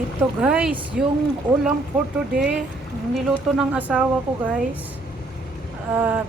Ito guys, yung ulam for today, niluto ng asawa ko guys.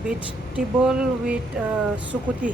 Vegetable with sukuti,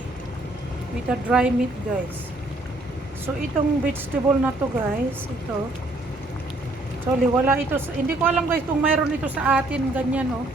with a dry meat guys. So itong vegetable na to guys, ito. Sorry, wala ito. Hindi ko alam guys kung mayroon ito sa atin ganyan oh.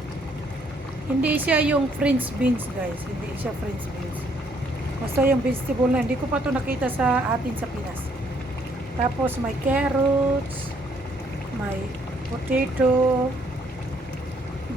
Hindi siya yung French beans guys, hindi siya French beans. Basta yung vegetable na, hindi ko pa to nakita sa atin sa Pinas. Tapos may carrots, may potato,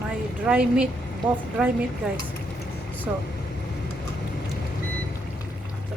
may dry meat, both dry meat guys. So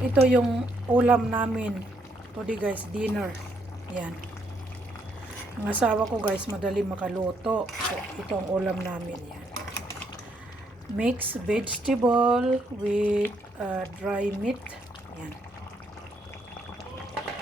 ito yung ulam namin today guys, dinner. Yan. Ang asawa ko guys, madali makaluto. So ito ang ulam namin yan. Mixed vegetable with dry meat. Yan.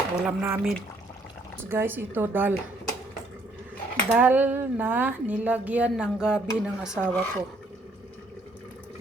Ulam namin. Guys, ito dal. Dal na nilagyan ng gabi ng asawa ko.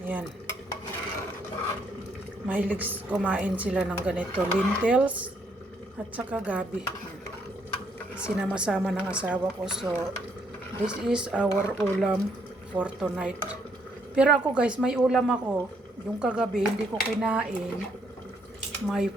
Yan. Mahilig kumain sila ng ganito. Lentils at saka gabi. Yan. Sinama-sama ng asawa ko. So, this is our ulam for tonight. Pero ako guys, may ulam ako. Yung kagabi, hindi ko kinain. May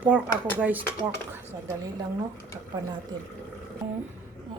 pork ako guys, pork. Sadali lang no, takpan natin.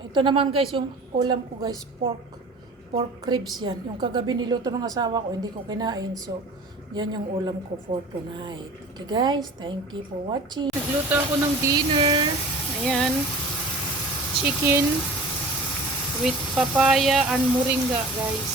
Ito naman guys, yung ulam ko guys, pork ribs yan. Yung kagabi niluto ng asawa ko, hindi ko kinain. So, yan yung ulam ko for tonight. Okay guys, thank you for watching. Nagluto ako ng dinner. Ayan, chicken with papaya and moringa guys.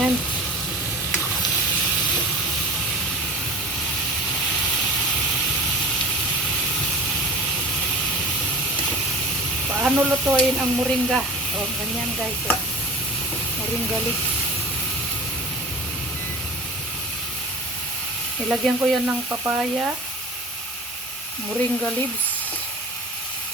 Ayan. Paano lutuin ang moringa? O, ganyan guys. Moringa leaves. Nilagyan ko yan ng papaya, moringa leaves,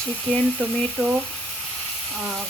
chicken, tomato,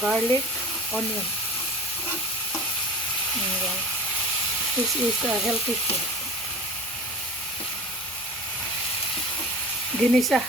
garlic, onion. This is a healthy food. Ginisa.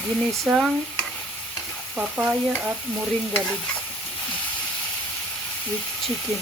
Ginisang papaya at moringa leaves with chicken.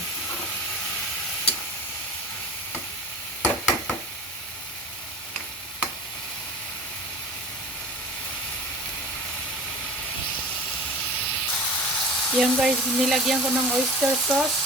Yan guys, nilagyan ko ng oyster sauce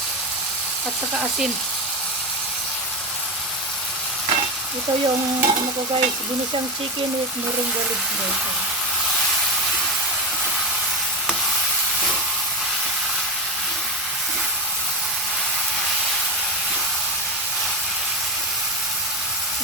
at saka asin. Ito yung ano ko guys, ginisang chicken with moringa leaves guys.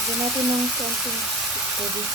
Lagyan natin ng konting tubig.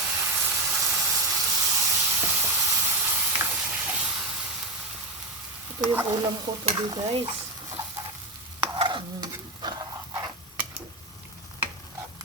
Ito yung ulam ko today guys.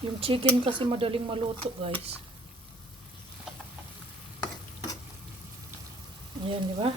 Yung chicken kasi madaling maluto guys. Ayan, di ba?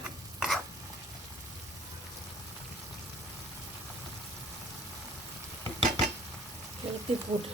Healthy food.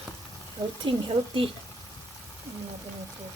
Healthy. Ayan natin ito.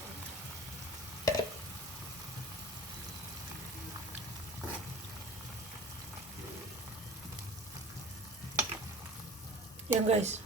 Yan guys.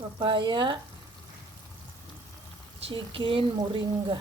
Papaya, chicken, moringa.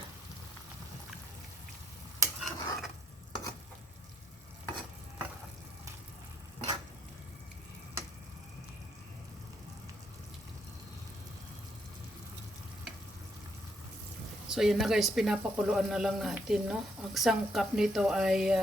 So yan na guys, pinapakuluan na lang natin no. Ang sangkap nito ay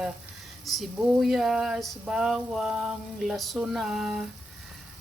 sibuyas, bawang, lasuna,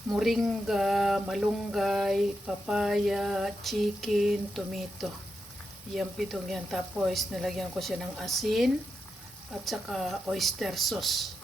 moringa, malunggay, papaya, chicken, tomato. Yan pitong yan. Tapos nilagyan ko siya ng asin at saka oyster sauce.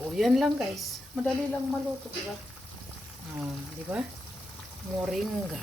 O yan lang guys. Madali lang maluto, diba? Diba? Moringa.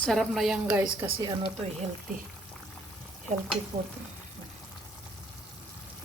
Sarap na yan guys kasi ano to, healthy. Healthy food.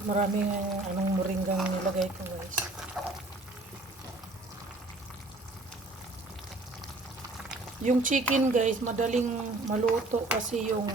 Maraming anong moringang nilagay ko guys. Yung chicken guys, madaling maluto kasi yung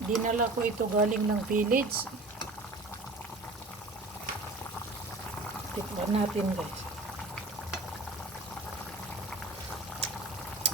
dinala ko ito galing ng village. Tikman natin guys.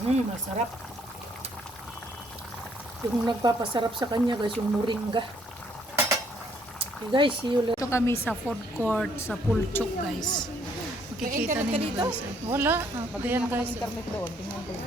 Masarap. Yung nagpapasarap sa kanya guys, yung moringa. Okay guys, see you later. Ito kami sa food court sa Pulchok guys. Makikita ninyo guys. Wala. Ayan guys.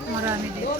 Marami dito.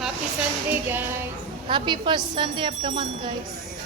Happy Sunday, guys. Happy first Sunday of the month guys.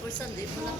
For Sunday pala.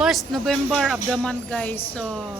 1st November of the month guys. So,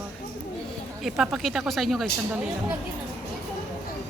ipapakita ko sa inyo guys. Sandali lang.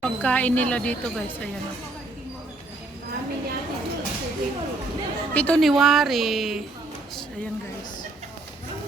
Pagkain nila dito guys. Ayan o. Ito ni Wari. Ayan guys.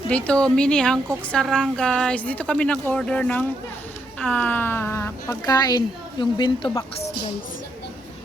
Dito mini Hancock Sarang guys. Dito kami nag-order ng pagkain. Yung bento box guys.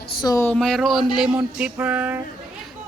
So mayroon lemon pepper,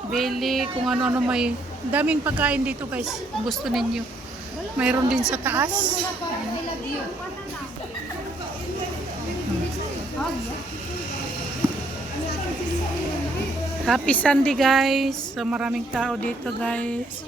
bili, kung ano-ano may. Daming pagkain dito guys. Kung gusto ninyo. Mayroon din sa taas. Happy Sunday guys. So maraming tao dito guys.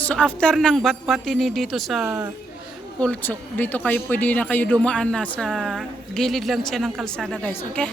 So after ng bat-bati ni dito sa Pulchok, dito kayo pwede na kayo dumaan na sa gilid lang siya ng kalsada guys. Okay?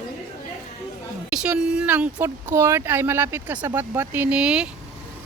Location ng food court ay malapit ka sa bat-bati ni.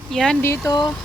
Yan dito.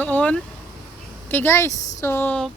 Doon. Okay guys. So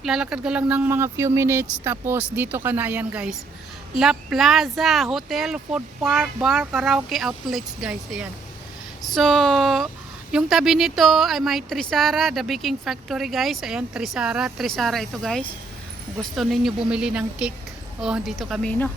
lalakad ka lang ng mga few minutes tapos dito ka na. Yan guys. La Plaza Hotel, Food Park, Bar, Karaoke Outlets guys. Ayan. So, yung tabi nito ay may Trisara, The Baking Factory guys. Ayan, Trisara. Trisara ito guys. Gusto ninyo bumili ng cake. Oh, dito kami no.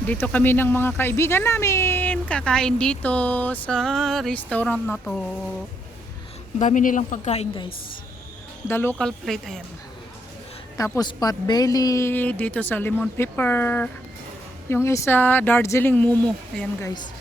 Dito kami ng mga kaibigan namin. Kakain dito sa restaurant na to. Dami nilang pagkain guys. The local plate, ayan. Tapos pot belly, dito sa lemon pepper. Yung isa, Darjeeling Momo. Ayan guys.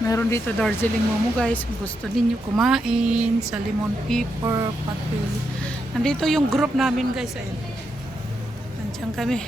Meron dito Darjeeling Momo guys. Kung gusto niyo kumain sa lemon pepper, pot belly. Nandito yung group namin guys. Ayan. Nandiyan kami.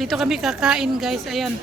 Dito kami kakain guys. Ayan.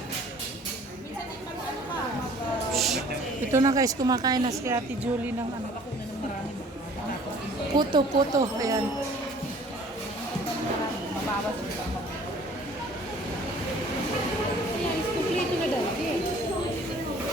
Ito na guys. Kumakain na si Ate Julie ng ano. Puto. Ayan.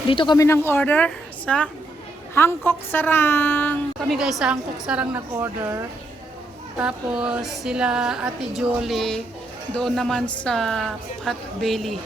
Dito kami nang order sa Hancock Sarang. Kami guys sa Hancock Sarang nag-order. Tapos sila Ate Jolie doon naman sa Pot Belly.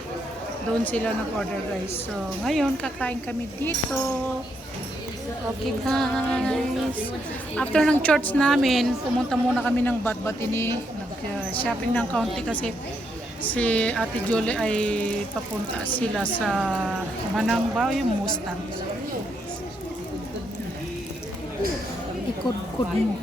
Doon sila nag-order guys. So ngayon kakain kami dito. Okay guys. After ng church namin, pumunta muna kami ng Bat-Batini. Nag-shopping ng kaunti kasi si Ate Jolie ay papunta sila sa Manangba, yung Mustang. Ikod-kod mo.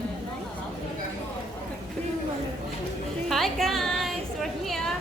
Hi guys, we're here.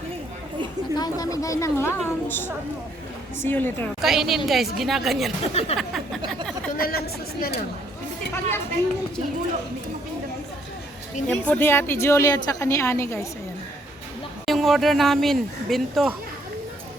Nakain kami guys ng lunch. See you later. Kainin guys, ginaganyan. Ito na lang, sus na lang. Yan po ni Ate Jolie at saka ni Ani guys. Ayan. Yung order namin, bento.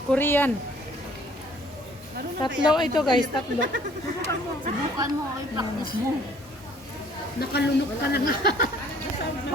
Korean. Tatlo ito guys, tatlo. Subukan mo, okay, practice mo. Nakalunok ka na nga.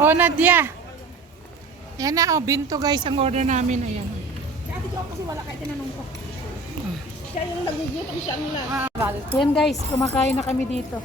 Oh, Nadia. Yan na, oh, bento guys ang order namin. Ayan. Si Ate Jo kasi wala kahit tinanong ko. Siya yung nag-gutom siya ang lang. Yan guys, kumakain na kami dito.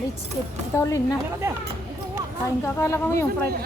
Let's get. Ikaw Lin na. Kain ka, akala ko yung fried.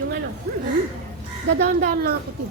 Yung ano? Dadaan-daan lang ako.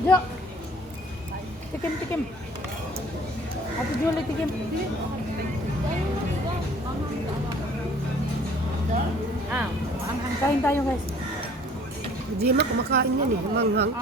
Jo. Tikim. Ate Julie, tikim. Kain tayo guys. Hindi man kumakain yan eh, manghang.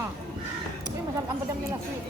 Masarap ang badam nila sweet.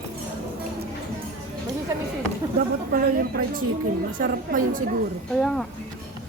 Bagi kami sweet. Dapat pala yung fried chicken, masarap pa yun siguro. Kaya nga.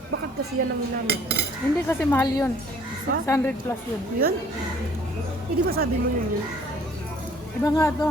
Bakit kasi yan ang namin? Hindi kasi mahal yun. 600 plus yun. Yun? Hindi ba sabi mo yun? Iba nga to.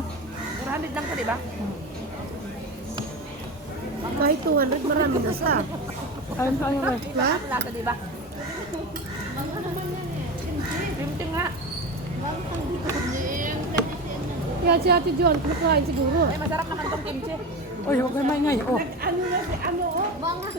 400 lang to, di ba? Kahit 200, marami na sa. Kain tayo guys. Ha? Lata, di ba? Simting nga. si Ate John, kumakain siguro. Ay, masarap naman tong kimchi. Uy, huwag kayo maingay. Oh, Ano na si ano, oh. Mga.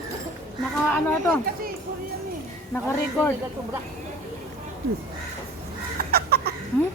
naka ano to? Kasi Korean eh. Naka-record. Sobra. Hmm?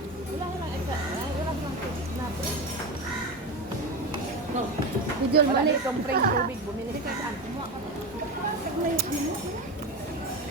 Si John, mali. Itong pring tubig, bumili ka saan?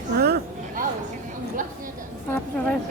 Ha? Sarap na guys.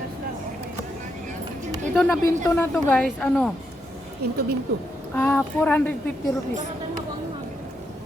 Ito na binto na to guys. Ano? Binto-binto. 450 rupees.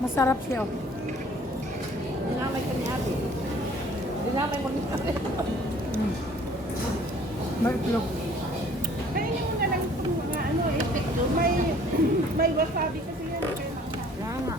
Masarap siya. Oh. Dinamay ka ni ate. Dinamay mo ni ate. May itlog. Kaya mo na lang itong mga ano eh. May wasabi kasi yan. Kaya nga.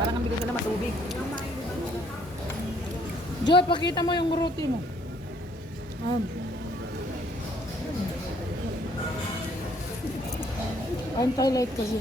Parang ang bigas na matubig. Joy, pakita mo yung roti mo. Anti-light kasi.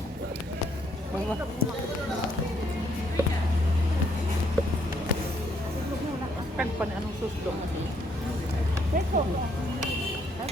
Pag pa anong susto mo siya?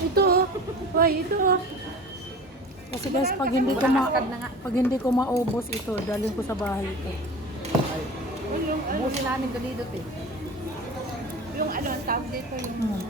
Ito oh. Hoy, ito oh. Kasi guys, pag hindi ko maubos ito, dalhin ko sa bahay ito. Busin namin ito dito eh. Yung ano, ang tawag dito yung...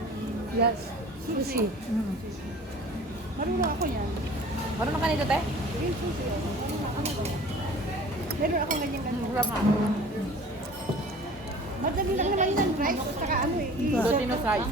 Yes. Sushi. Marunong ako yan. Marunong ka nito, te? Yung sushi. Meron akong ganyan-ganyan. Madali lang naman yan, rice at saka ano eh. Glutinous rice.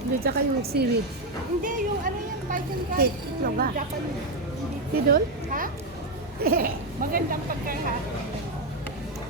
Hindi, tsaka yung seaweed. Hindi, yung ano yan, Python rice. Cake, itlog ba? Japanese. Si Don? Ha? Magandang pagkahat.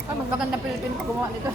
Mas magandang Pilipino pa gumawa nito.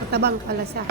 Matabang pala siya.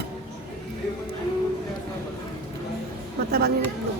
Matabang yung itlog.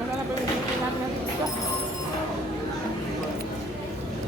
Magandang Pilipino natin ito.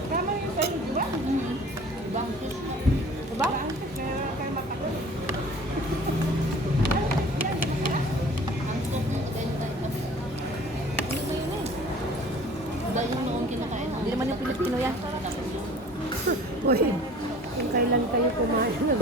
Tama yung sa'yo, di ba? Ibang fish. Diba? Ibang fish, meron kayo matagal. Hindi naman yung Pilipino yan. Uy, kung kailan kayo kumain na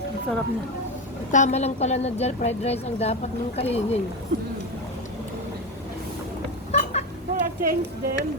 Ang sarap niya. Tama lang pala na dyan, fried rice ang dapat mong kainin. For a change then.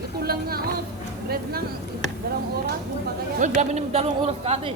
Ito lang nga, oh. Bread lang. 2 oras. Well, gabi namin 2 oras ka ate.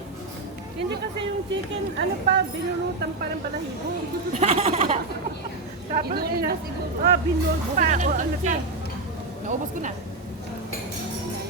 Hindi kasi yung chicken, ano pa, binulutan pa rin balahibo. Tapos, binulot pa. O ano pa. Naubos ko na.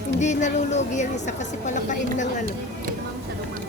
Hindi nalulugi ang isa kasi palakain ng ano.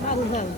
Maanghang.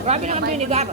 Grabe na ang binigar.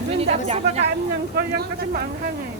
Hindi kasi makain ng Korean kasi maanghang eh.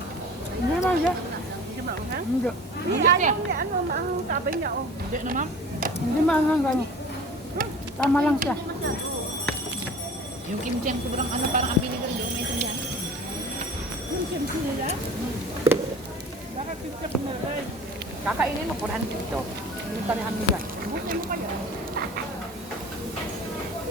Hindi naman siya. Hindi maanghang? Hindi. Hindi, ayaw niya, ano, maanghang sabi niya, oh. Hindi na ma'am? Hindi maanghang gano'n. Tama lang siya. Yung kimchi ang sobrang ano, parang ang binigar, hindi ko maintindihan. Yung kimchi nila? Bakit tiktok na rin? Kakainin mo, 400 ito. Yung tarihan mo dyan. Bukin mo kayo.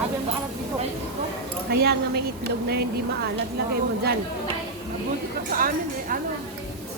Sabi mo alat dito. Kaya nga may itlog na hindi maalat, lagay mo dyan. Buti ka sa amin eh. Ano?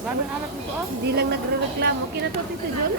Maraming alat dito oh. Hindi lang nagre-reklamo. Kinatot ito, John.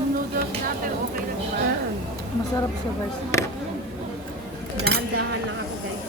Yung noodles natin, okay na diba? Masarap siya guys. Dahan-dahan lang ako, guys.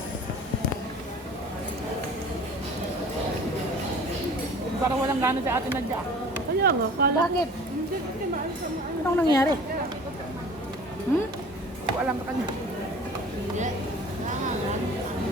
Parang walang gana sa atin na dyan. Kaya nga, kala. Bakit? Hindi kasi maayos sa mga Anong nangyari? alam ka kanya.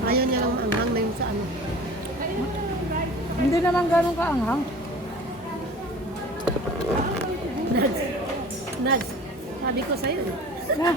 Ayaw niya lang maanghang na yung sa ano. Hindi naman gano'ng kaanghang. Nads. Nads. Sabi ko sa'yo. Na,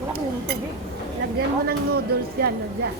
Wala kang yung tubig. Lagyan mo ng noodles yan, Nadja.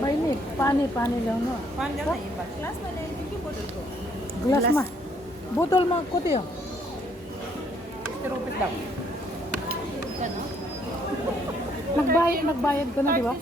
mainit. Pani lang no. Pandang na iba. Class na na yung bottle ko. Glass ma. Botol ma kuti oh. 50 rupees daw. Nagbayad ka na, di ba?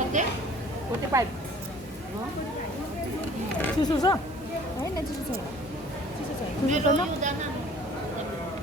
Okay? 45. Si Susan. Ay, nagsususo. Susan na.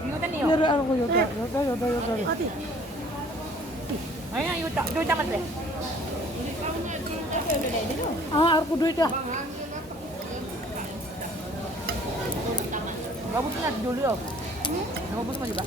Yuta niyo. Pero ano ko yun? Yoda. Ayun, yuta. Yuta man pre. Arko doy dah. Gabos na, Julio. Nabubos mo, di ba?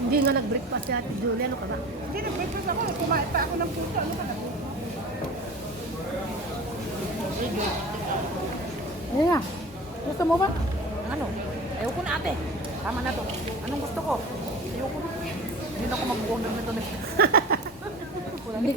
Hindi nga nag-breakfast si Ate Julie. Ano ka ba? Hindi, nag-breakfast ako. Kumain pa ako ng puto. Ano ka na? Ayan. Gusto mo ba? Ano? Ayoko na ate. Tama na to. Anong gusto ko? Ayoko na. Hindi na ako mag-order nito. Hindi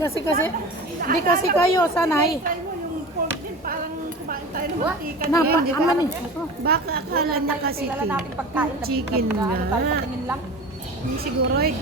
kasi kayo sanay. Yung pork din, parang kumain tayo ng matika. Napa, aman eh. Baka akala niya kasi Kailan natin pagkain na chicken ano tayo, na. patingin lang. Siguro eh.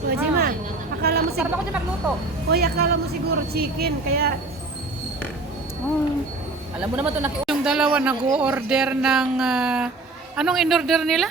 Pwede man. Akala mo Sarap siguro, ako dyan magluto. oy, akala mo siguro chicken. Kaya Alam mo naman ito, Yung dalawa nag-order ng anong in-order nila?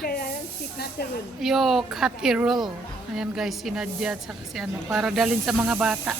Yung cutty roll. Ayan guys, sinadya at saka si ano, para dalhin sa mga bata.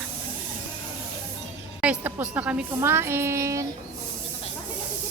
Guys, tapos na kami kumain.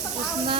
Tapos na.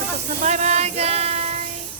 Tapos na, bye-bye guys.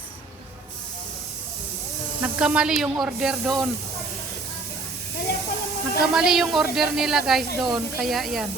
Nagkamali yung order doon. Nagkamali yung order nila guys doon. Kaya yan.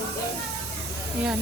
Ayan.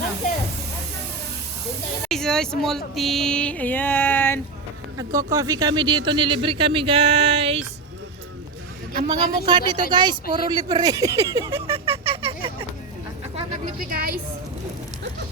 Guys, small tea. Ayan. Nagko-coffee kami dito. Nilibre kami guys. Ang mga mukha dito guys, puro libre. Ako ang naglibre guys.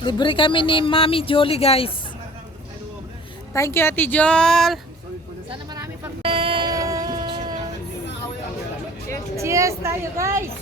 Libre kami ni Mami Jolie guys. Thank you Ate Jol. Sana marami pang... Cheers tayo guys.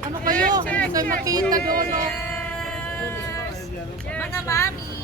Ano kayo? Hindi kayo makita doon. Oh. Mga mami.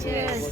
Cheers.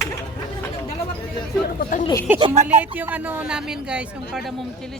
Maliit yung ano namin guys, yung cardamom chili.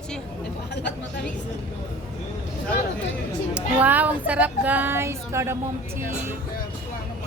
Wow, ang sarap guys. Cardamom tea.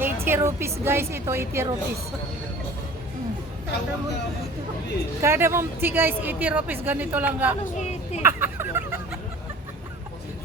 80 rupees guys. Ito 80 rupees. Cardamom tea guys, 80 rupees. Ganito lang ga.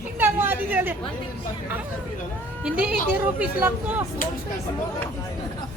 Tingnan mo ate Jolie. Hindi 80 rupees lang to.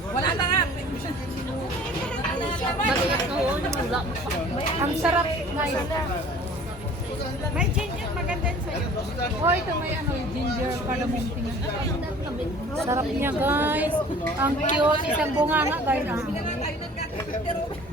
wala na nga. Ang sarap guys. May change yung maganda yun sa'yo. Oh, ito may ano, ginger, cardamom tea. Sarap niya guys. Ang cute, isang bunganga guys.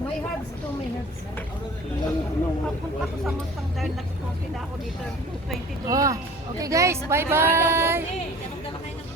may herbs to, may herbs. Papunta ko sa Mustang dahil nag-coffee na ako dito. 22. Oh, okay guys, bye-bye.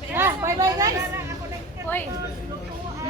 Ah, bye-bye guys. Oy.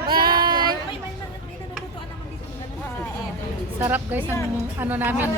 Bye. Sarap guys ang ano namin,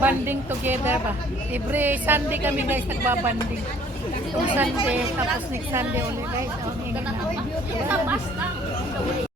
banding together ba. Every Sunday kami guys nagbabanding. Itong Sunday, tapos next Sunday ulit guys. Oh,